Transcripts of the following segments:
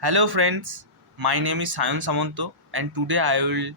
Hello friends, my name is Sayan Samanto and today I will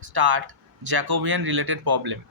start Jacobian related problem.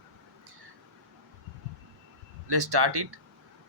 Let's start it.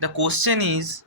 The question is,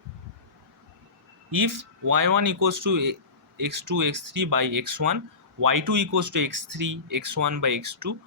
if y1 equals to x2 x3 by x1, y2 equals to x3 x1 by x2,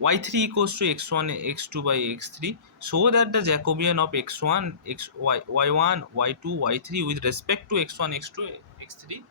y3 equals to x1 x2 by x3, so that the Jacobian of x1 y1 y2 y3 with respect to x1 x2 x3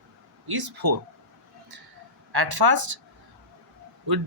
is 4. At first we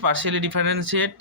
partially differentiate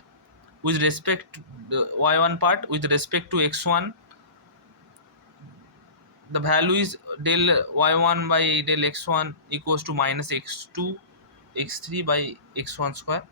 with respect to the y1 part with respect to x1. The value is del y1 by del x1 equals to minus x2 x3 by x1 square.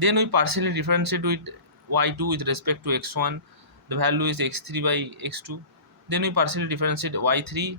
Then we partially differentiate with y2 with respect to x1. The value is x3 by x2. Then we partially differentiate y3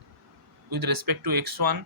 with respect to x1.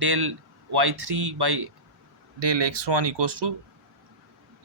Del y3 by del x1 equals to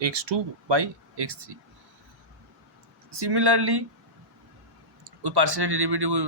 x2 by x3. Similarly, we partially derivative with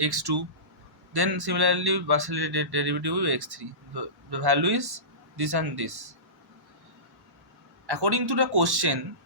x2. Then similarly, partially derivative with x3. The value is this and this. According to the question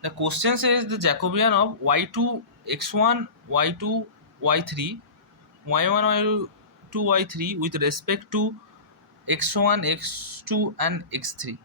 says the Jacobian of y2 x1 y2 y3 y1 y2 y3 with respect to x1 x2 and x3.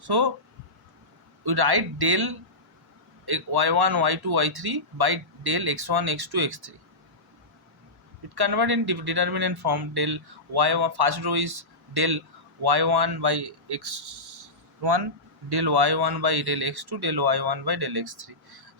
So we write del y1 y2 y3 by del x1 x2 x3. It convert in determinant form. Del y1, first row is del y1 by x1, del y1 by del x2, del y1 by del x3.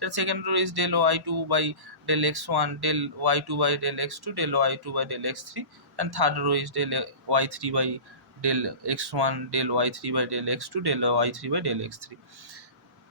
The second row is del y2 by del x1, del y2 by del x2, del y2 by del x3. And third row is del y3 by del x1, del y3 by del x2, del y3 by del x3.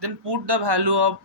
Then put the value of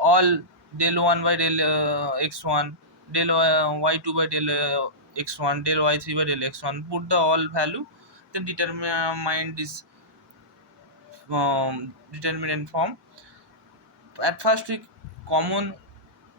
all del 1 by del x1, del y2 by del x1, del y3 by del x1. Put the all value, then determine this determinant form. At first we common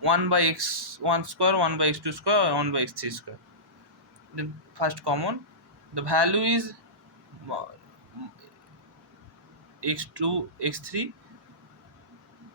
1 by x1 square, 1 by x2 square, 1 by x3 square. Then first common, the value is uh, x2 x3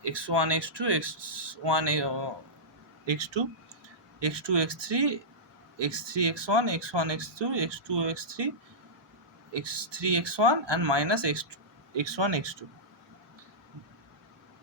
x1 x2 x1 x2 x2 x3 x3 x1 x1 x2 x2 x3 x3 x1 and minus x1 x2.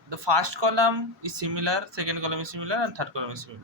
The first column is similar, second column is similar, and third column is similar.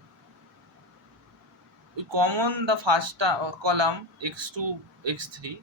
We common the first column x2 x3,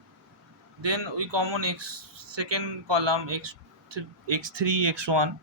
then we common second column x3 x1,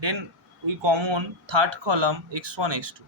then we common third column x1 x2.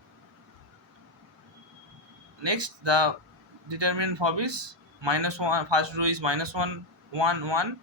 Next, the determinant form is minus 1. First row is minus 1 1 1.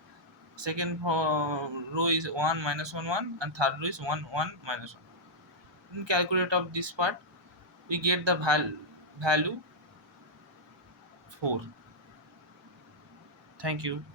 Second row is 1 minus 1 1, and third row is 1 1 minus 1. In calculate of this part, we get the value 4. Thank you.